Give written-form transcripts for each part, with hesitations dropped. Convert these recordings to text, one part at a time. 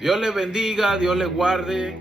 Dios les bendiga, Dios les guarde.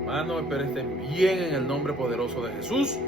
Hermano, espero estén bien en el nombre poderoso de Jesús.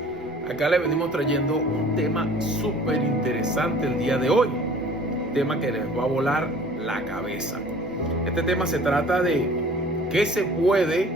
Acá les venimos trayendo un tema súper interesante el día de hoy. Un tema que les va a volar la cabeza. Este tema se trata de qué se puede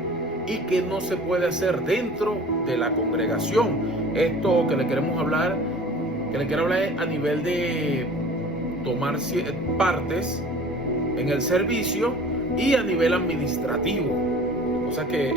y qué no se puede hacer dentro de la congregación. Esto que le queremos hablar, que le quiero hablar es a nivel de tomar partes en el servicio y a nivel administrativo. O sea que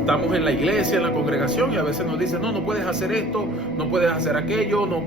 estamos en la iglesia, en la congregación, y a veces nos dicen, no puedes hacer esto, no puedes hacer aquello, no,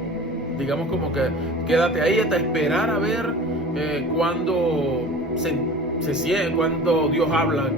digamos como que quédate ahí hasta esperar a ver cuando cuando Dios habla,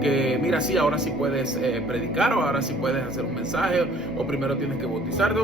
que mira, sí, ahora sí puedes predicar, o ahora sí puedes hacer un mensaje, o primero tienes que bautizar.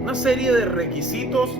Una serie de requisitos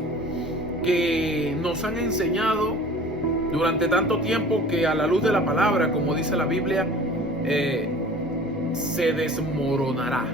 que nos han enseñado durante tanto tiempo, que a la luz de la palabra, como dice la Biblia, se desmoronará.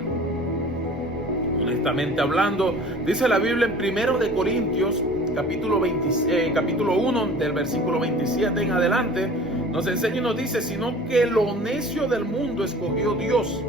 Honestamente hablando, dice la Biblia en 1 de Corintios, capítulo 1, del versículo 27 en adelante, nos enseña y nos dice: sino que lo necio del mundo escogió Dios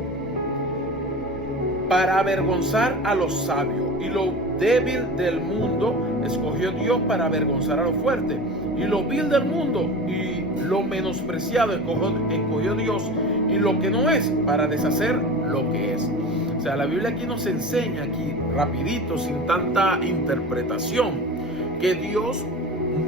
para avergonzar a los sabios, y lo débil del mundo escogió Dios para avergonzar a los fuertes, y lo vil del mundo y lo menospreciado escogió Dios, y lo que no es, para deshacer lo que es. O sea, la Biblia aquí nos enseña, aquí rapidito, sin tanta interpretación, que Dios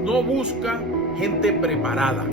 no busca gente preparada.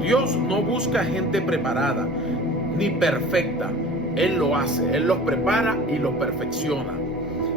Dios no busca gente preparada ni perfecta. Él lo hace, Él los prepara y los perfecciona.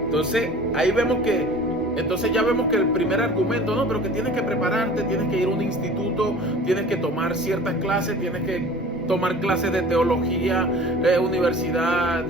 Entonces, ahí vemos que, ya vemos que el primer argumento, no, pero que tienes que prepararte, tienes que ir a un instituto, tienes que tomar ciertas clases, tienes que tomar clases de teología, universidad,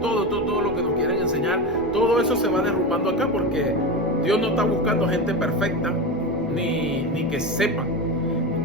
todo lo que nos quieren enseñar. Todo eso se va derrumbando acá, porque Dios no está buscando gente perfecta, ni que sepan.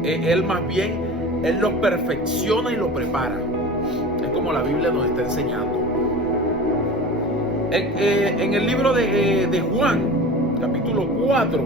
Él más bien, Él los perfecciona y los prepara. Es como la Biblia nos está enseñando. En el libro de Juan, capítulo 4,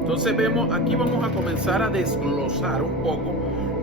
entonces aquí vamos a comenzar a desglosar un poco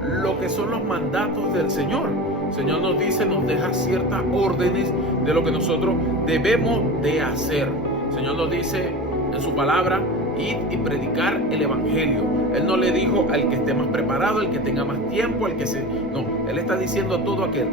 lo que son los mandatos del Señor. El Señor nos dice, nos deja ciertas órdenes de lo que nosotros debemos de hacer. El Señor nos dice en su palabra: id y predicar el evangelio. Él no le dijo al que esté más preparado, al que tenga más tiempo, no, Él está diciendo a todo aquel.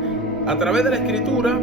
A través de la escritura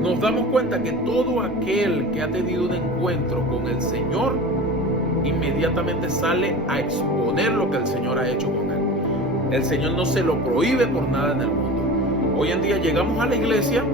nos damos cuenta que todo aquel que ha tenido un encuentro con el Señor inmediatamente sale a exponer lo que el Señor ha hecho con él. El Señor no se lo prohíbe por nada en el mundo. Hoy en día llegamos a la iglesia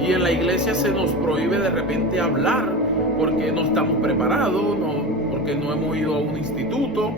y en la iglesia se nos prohíbe de repente hablar porque no estamos preparados, porque no hemos ido a un instituto,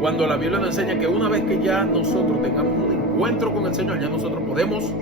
cuando la Biblia nos enseña que una vez que ya nosotros tengamos un encuentro con el Señor, ya nosotros podemos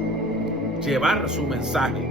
llevar su mensaje.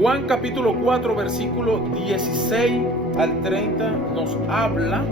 Juan capítulo 4, versículo 16 al 30 nos habla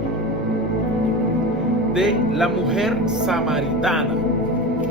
de la mujer samaritana.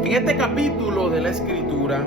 En este capítulo de la escritura,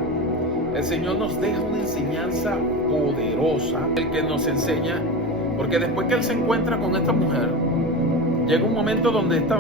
el Señor nos deja una enseñanza poderosa, el que nos enseña, porque después que Él se encuentra con esta mujer, llega un momento donde esta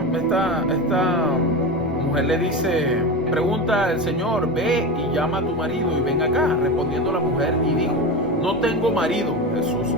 mujer le dice, pregunta el Señor: ve y llama a tu marido y ven acá. Respondiendo la mujer y dijo: no tengo marido. Jesús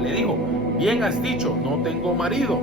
le dijo: bien has dicho, no tengo marido,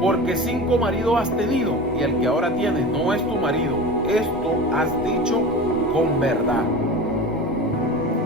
porque 5 maridos has tenido, y el que ahora tienes no es tu marido. Esto has dicho con verdad.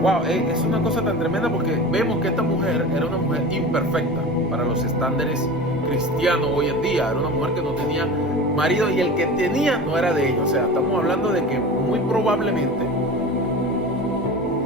Wow, es una cosa tan tremenda, porque vemos que esta mujer era una mujer imperfecta para los estándares cristianos hoy en día. Era una mujer que no tenía marido, y el que tenía no era de ella. O sea, estamos hablando de que muy probablemente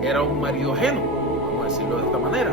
era un marido ajeno, vamos a decirlo de esta manera.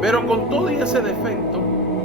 Pero con todo ese defecto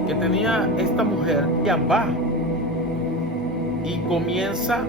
que tenía esta mujer, ella va y comienza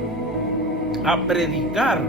a predicar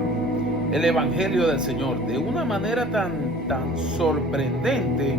el evangelio del Señor de una manera tan sorprendente,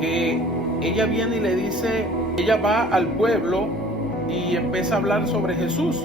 que ella viene y le dice, ella va al pueblo y empieza a hablar sobre Jesús,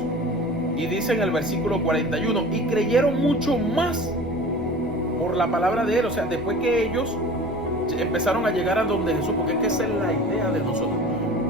y dice en el versículo 41: y creyeron mucho más por la palabra de él. O sea, después que ellos empezaron a llegar a donde Jesús, porque es que esa es la idea de nosotros,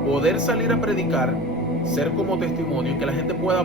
poder salir a predicar ser como testimonio y que la gente pueda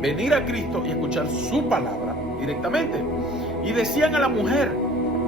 venir a Cristo y escuchar su palabra directamente. Y decían a la mujer: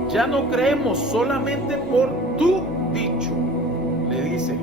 ya no creemos solamente por tu dicho. Le dice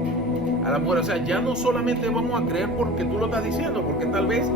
a la mujer, o sea, ya no solamente vamos a creer porque tú lo estás diciendo, porque tal vez,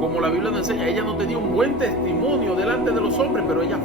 como la Biblia nos enseña, ella no tenía un buen testimonio delante de los hombres, pero ella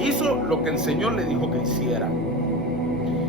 hizo lo que el Señor le dijo que hiciera.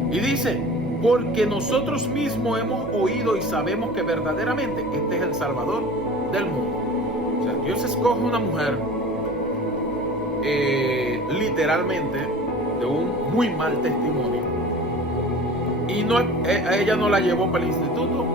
Y dice: porque nosotros mismos hemos oído y sabemos que verdaderamente este es el Salvador del mundo. O sea, Dios escoge una mujer literalmente de un muy mal testimonio, y a ella no la llevó para el instituto,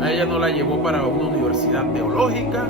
a ella no la llevó para una universidad teológica,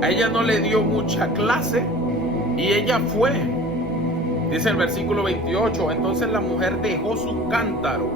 a ella no le dio mucha clase, y ella fue. Dice el versículo 28: entonces la mujer dejó su cántaro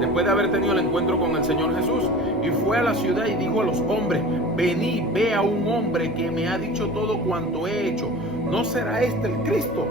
después de haber tenido el encuentro con el Señor Jesús, y fue a la ciudad y dijo a los hombres: venid, ve a un hombre que me ha dicho todo cuanto he hecho. ¿No será este el Cristo?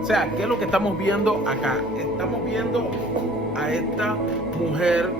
O sea, ¿qué es lo que estamos viendo acá? Estamos viendo a esta mujer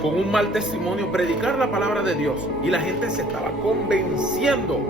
con un mal testimonio predicar la palabra de Dios, y la gente se estaba convenciendo.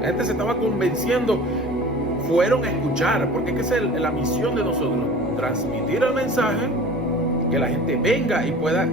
La gente se estaba convenciendo. Fueron a escuchar, porque es que es la misión de nosotros: transmitir el mensaje, que la gente venga y pueda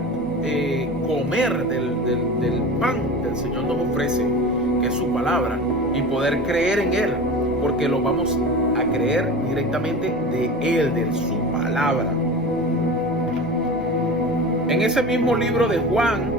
comer del pan que el Señor nos ofrece, que es su palabra, y poder creer en Él, porque lo vamos a creer directamente de Él, de su palabra. En ese mismo libro de Juan,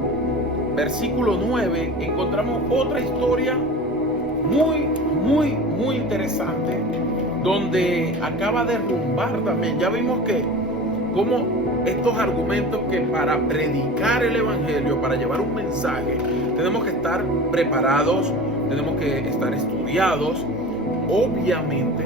versículo 9, encontramos otra historia muy interesante, donde acaba de derrumbar también. Ya vimos que como estos argumentos, que para predicar el evangelio, para llevar un mensaje, tenemos que estar preparados, tenemos que estar estudiados, obviamente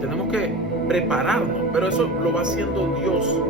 tenemos que prepararnos, pero eso lo va haciendo Dios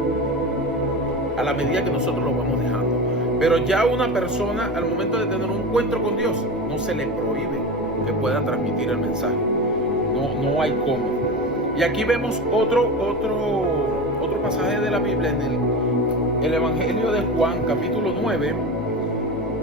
a la medida que nosotros lo vamos dejando. Pero ya una persona, al momento de tener un encuentro con Dios, no se le prohíbe que pueda transmitir el mensaje. No hay cómo. Y aquí vemos otro pasaje de la Biblia en el Evangelio de Juan, capítulo 9,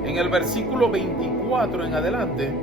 en el versículo 24 en adelante.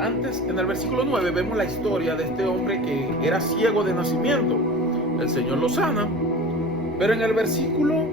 Antes, en el versículo 9, vemos la historia de este hombre que era ciego de nacimiento. El Señor lo sana, pero en el versículo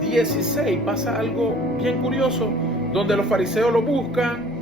16 pasa algo bien curioso, donde los fariseos lo buscan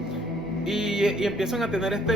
y empiezan a tener esta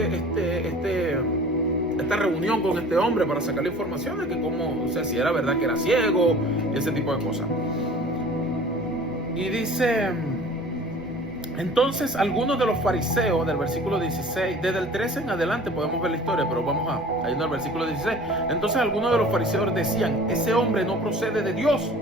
reunión con este hombre para sacarle información de que si era verdad que era ciego y ese tipo de cosas. Y dice: entonces algunos de los fariseos, del versículo 16, desde el 13 en adelante podemos ver la historia, pero vamos a irnos al versículo 16. Entonces algunos de los fariseos decían: ese hombre no procede de Dios,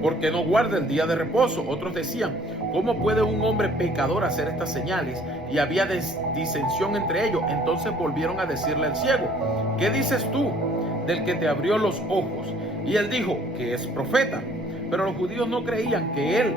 porque no guarda el día de reposo. Otros decían: ¿cómo puede un hombre pecador hacer estas señales? Y había disensión entre ellos. Entonces volvieron a decirle al ciego: ¿qué dices tú del que te abrió los ojos? Y él dijo que es profeta. Pero los judíos no creían que él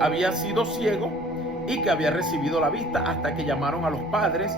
había sido ciego y que había recibido la vista, hasta que llamaron a los padres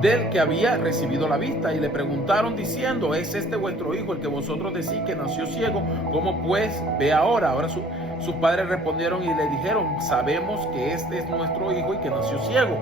del que había recibido la vista y le preguntaron diciendo: ¿es este vuestro hijo el que vosotros decís que nació ciego? ¿Cómo pues ve ahora? Ahora sus padres respondieron y le dijeron: sabemos que este es nuestro hijo y que nació ciego,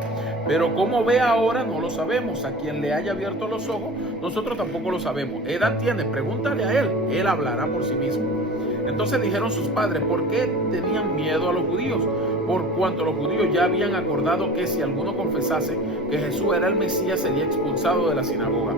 pero cómo ve ahora no lo sabemos. A quien le haya abierto los ojos, nosotros tampoco lo sabemos. ¿Edad tiene? Pregúntale a él hablará por sí mismo. Entonces dijeron sus padres: ¿por qué tenían miedo a los judíos? Por cuanto los judíos ya habían acordado que si alguno confesase que Jesús era el Mesías, sería expulsado de la sinagoga.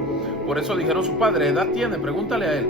Por eso dijeron sus padres: ¿edad tiene? Pregúntale a él.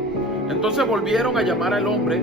Entonces volvieron a llamar al hombre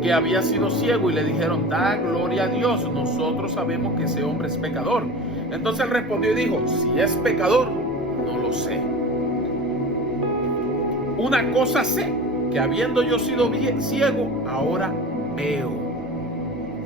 que había sido ciego y le dijeron: da gloria a Dios, nosotros sabemos que ese hombre es pecador. Entonces él respondió y dijo: si es pecador, no lo sé. Una cosa sé, que habiendo yo sido ciego, ahora veo.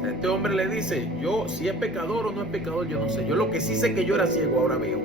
Este hombre le dice: yo, si es pecador o no es pecador, yo no sé. Yo lo que sí sé que yo era ciego, ahora veo.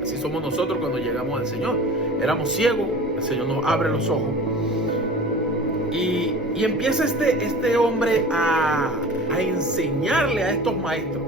Así somos nosotros cuando llegamos al Señor. Éramos ciegos, el Señor nos abre los ojos. Y empieza este hombre a enseñarle a estos maestros.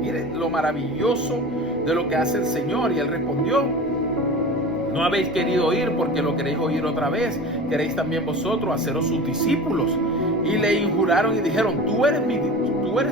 Miren lo maravilloso de lo que hace el Señor. Y él respondió: No habéis querido oír porque lo queréis oír otra vez. Queréis también vosotros haceros sus discípulos. Y le injuraron y dijeron, tú eres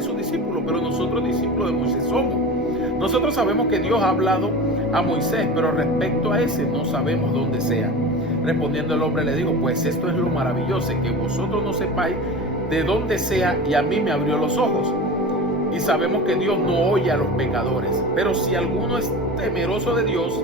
su discípulo, pero nosotros discípulos de Moisés somos. Nosotros sabemos que Dios ha hablado a Moisés, pero respecto a ese no sabemos dónde sea. Respondiendo el hombre le dijo, pues esto es lo maravilloso, que vosotros no sepáis de dónde sea, y a mí me abrió los ojos. Y sabemos que Dios no oye a los pecadores, pero si alguno es temeroso de Dios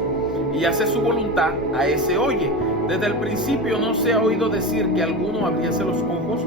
y hace su voluntad, a ese oye. Desde el principio no se ha oído decir que alguno abriese los ojos,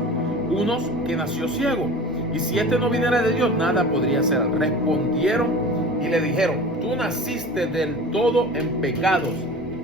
unos que nació ciego. Y si este no viniera de Dios, nada podría hacer. Respondieron y le dijeron, tú naciste del todo en pecados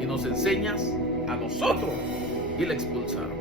y nos enseñas a nosotros. Y le expulsaron.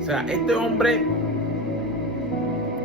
O sea, este hombre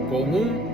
con un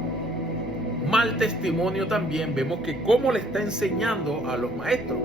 mal testimonio también, vemos que cómo le está enseñando a los maestros.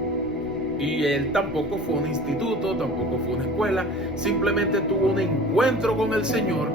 Y él tampoco fue a un instituto, tampoco fue a una escuela, simplemente tuvo un encuentro con el Señor.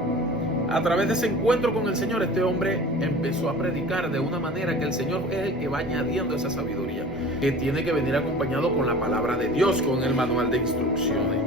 A través de ese encuentro con el Señor, este hombre empezó a predicar de una manera que el Señor es el que va añadiendo esa sabiduría, que tiene que venir acompañado con la palabra de Dios, con el manual de instrucciones.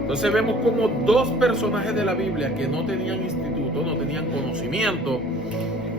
Entonces vemos como dos personajes de la Biblia que no tenían instituto, no tenían conocimiento,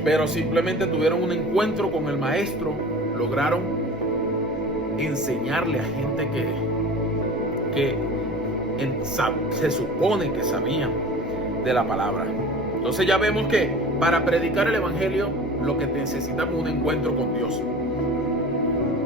pero simplemente tuvieron un encuentro con el maestro, lograron enseñarle a gente que se supone que sabían de la palabra. Entonces ya vemos que para predicar el evangelio lo que necesitamos es un encuentro con Dios.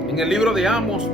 En el libro de Amos,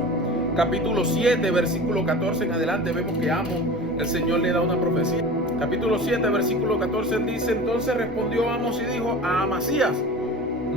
capítulo 7, versículo 14 en adelante, vemos que Amos, el Señor le da una profecía. Capítulo 7, versículo 14 dice, entonces respondió Amos y dijo a Amasías,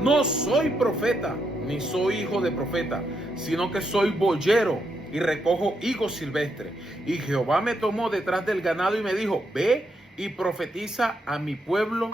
no soy profeta, ni soy hijo de profeta, sino que soy boyero y recojo higos silvestres. Y Jehová me tomó detrás del ganado y me dijo, ve y profetiza a mi pueblo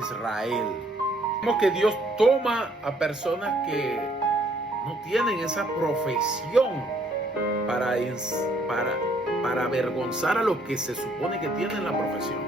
Israel. Vemos que Dios toma a personas que no tienen esa profesión para avergonzar a los que se supone que tienen la profesión.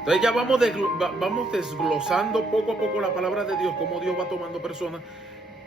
Entonces ya vamos desglosando poco a poco la palabra de Dios, cómo Dios va tomando personas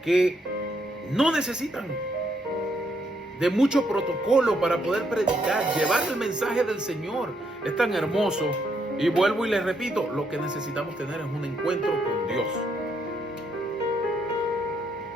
que no necesitan de mucho protocolo para poder predicar, llevar el mensaje del Señor. Es tan hermoso. Y vuelvo y les repito, lo que necesitamos tener es un encuentro con Dios.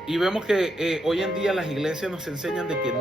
Y vemos que hoy en día las iglesias nos enseñan de que tú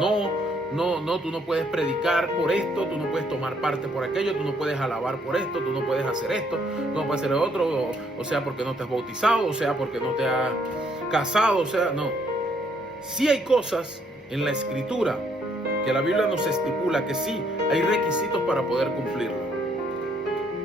no puedes predicar por esto, tú no puedes tomar parte por aquello, tú no puedes alabar por esto, tú no puedes hacer esto, tú no puedes hacer otro, o sea, porque no te has bautizado, o sea, porque no te has casado, o sea, no. Sí hay cosas en la Escritura que la Biblia nos estipula que sí hay requisitos para poder cumplirlo.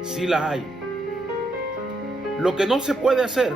Sí las hay. Lo que no se puede hacer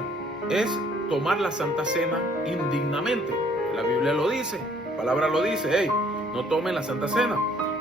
es tomar la Santa Cena indignamente. La Biblia lo dice, la palabra lo dice, hey, no tomen la Santa Cena.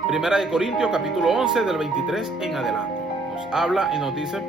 Primera de Corintios capítulo 11 del 23 en adelante. Nos habla y nos dice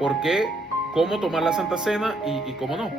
por qué, cómo tomar la Santa Cena y cómo no.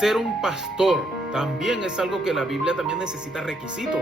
Ser un pastor también es algo que la Biblia también necesita requisitos.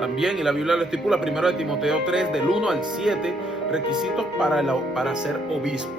También, y la Biblia lo estipula, 1 Timoteo 3 del 1 al 7, requisitos para ser obispo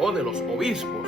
o de los obispos.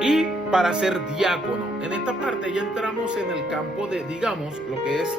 Y para ser diácono. En esta parte ya entramos en el campo de, digamos, lo que es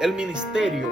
el ministerio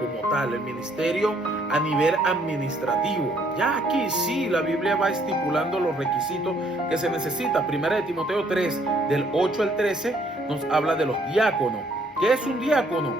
como tal, el ministerio a nivel administrativo. Ya aquí sí la Biblia va estipulando los requisitos que se necesita. 1 Timoteo 3 del 8 al 13 nos habla de los diáconos. ¿Qué es un diácono?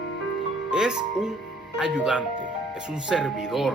Es un ayudante, es un servidor.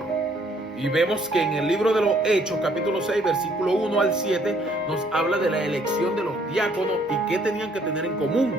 Y vemos que en el libro de los Hechos, capítulo 6, versículo 1 al 7, nos habla de la elección de los diáconos y qué tenían que tener en común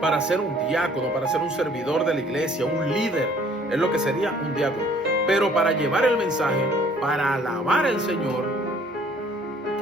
para ser un diácono, para ser un servidor de la iglesia, un líder, es lo que sería un diácono. Pero para llevar el mensaje, para alabar al Señor,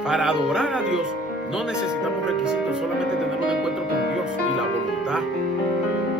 para adorar a Dios, no necesitamos requisitos, solamente tener un encuentro con Dios y la voluntad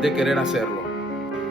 de querer hacerlo.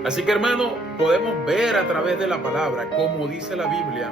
Así que, hermano, podemos ver a través de la palabra, como dice la Biblia,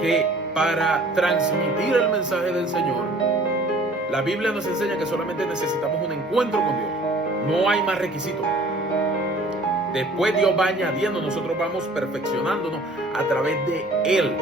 que para transmitir el mensaje del Señor, la Biblia nos enseña que solamente necesitamos un encuentro con Dios. No hay más requisitos. Después Dios va añadiendo, nosotros vamos perfeccionándonos a través de Él.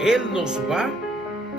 Él nos va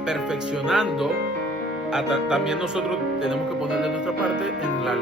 perfeccionando. También nosotros tenemos que poner de nuestra parte en la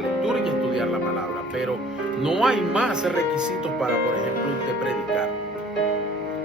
lectura y estudiar la palabra. pero no hay más requisitos para, por ejemplo, usted predicar.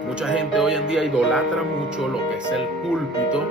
Mucha gente hoy en día idolatra mucho lo que es el púlpito,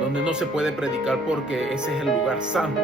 donde no se puede predicar porque ese es el lugar santo.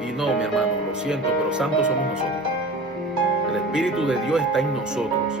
Y no, mi hermano, lo siento, pero santos somos nosotros. El Espíritu de Dios está en nosotros.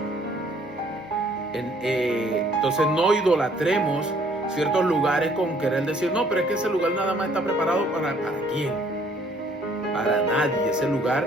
Entonces no idolatremos ciertos lugares con querer decir, no, pero es que ese lugar nada más está preparado ¿para quién? Para nadie. Ese lugar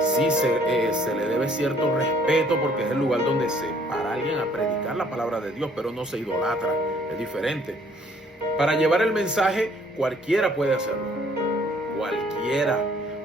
sí se le debe cierto respeto porque es el lugar donde se para alguien a predicar la palabra de Dios, pero no se idolatra, es diferente. Para llevar el mensaje, cualquiera puede hacerlo.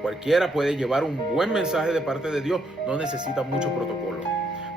Cualquiera puede llevar un buen mensaje de parte de Dios, no necesita mucho protocolo.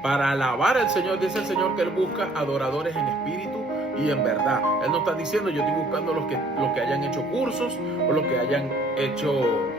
Para alabar al Señor, dice el Señor que Él busca adoradores en espíritu y en verdad. Él no está diciendo yo estoy buscando los que hayan hecho cursos o los que hayan hecho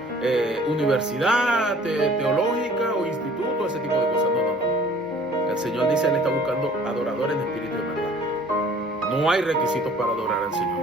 universidad teológica o instituto, ese tipo de cosas. No. El Señor dice Él está buscando adoradores en espíritu y en verdad. No hay requisitos para adorar al Señor.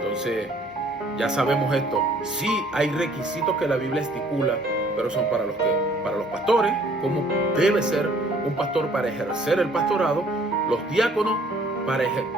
Entonces, ya sabemos esto. Sí hay requisitos que la Biblia estipula, pero son para los pastores, como debe ser un pastor para ejercer el pastorado, los diáconos,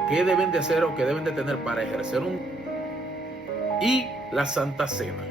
qué deben de hacer o qué deben de tener para ejercer y la Santa Cena.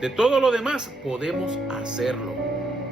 De todo lo demás podemos hacerlo.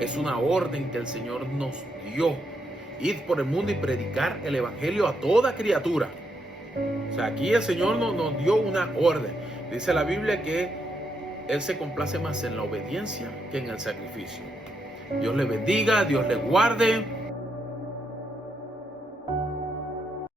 Es una orden que el Señor nos dio. Ir por el mundo y predicar el Evangelio a toda criatura. O sea, aquí el Señor nos dio una orden. Dice la Biblia que Él se complace más en la obediencia que en el sacrificio. Dios le bendiga, Dios le guarde.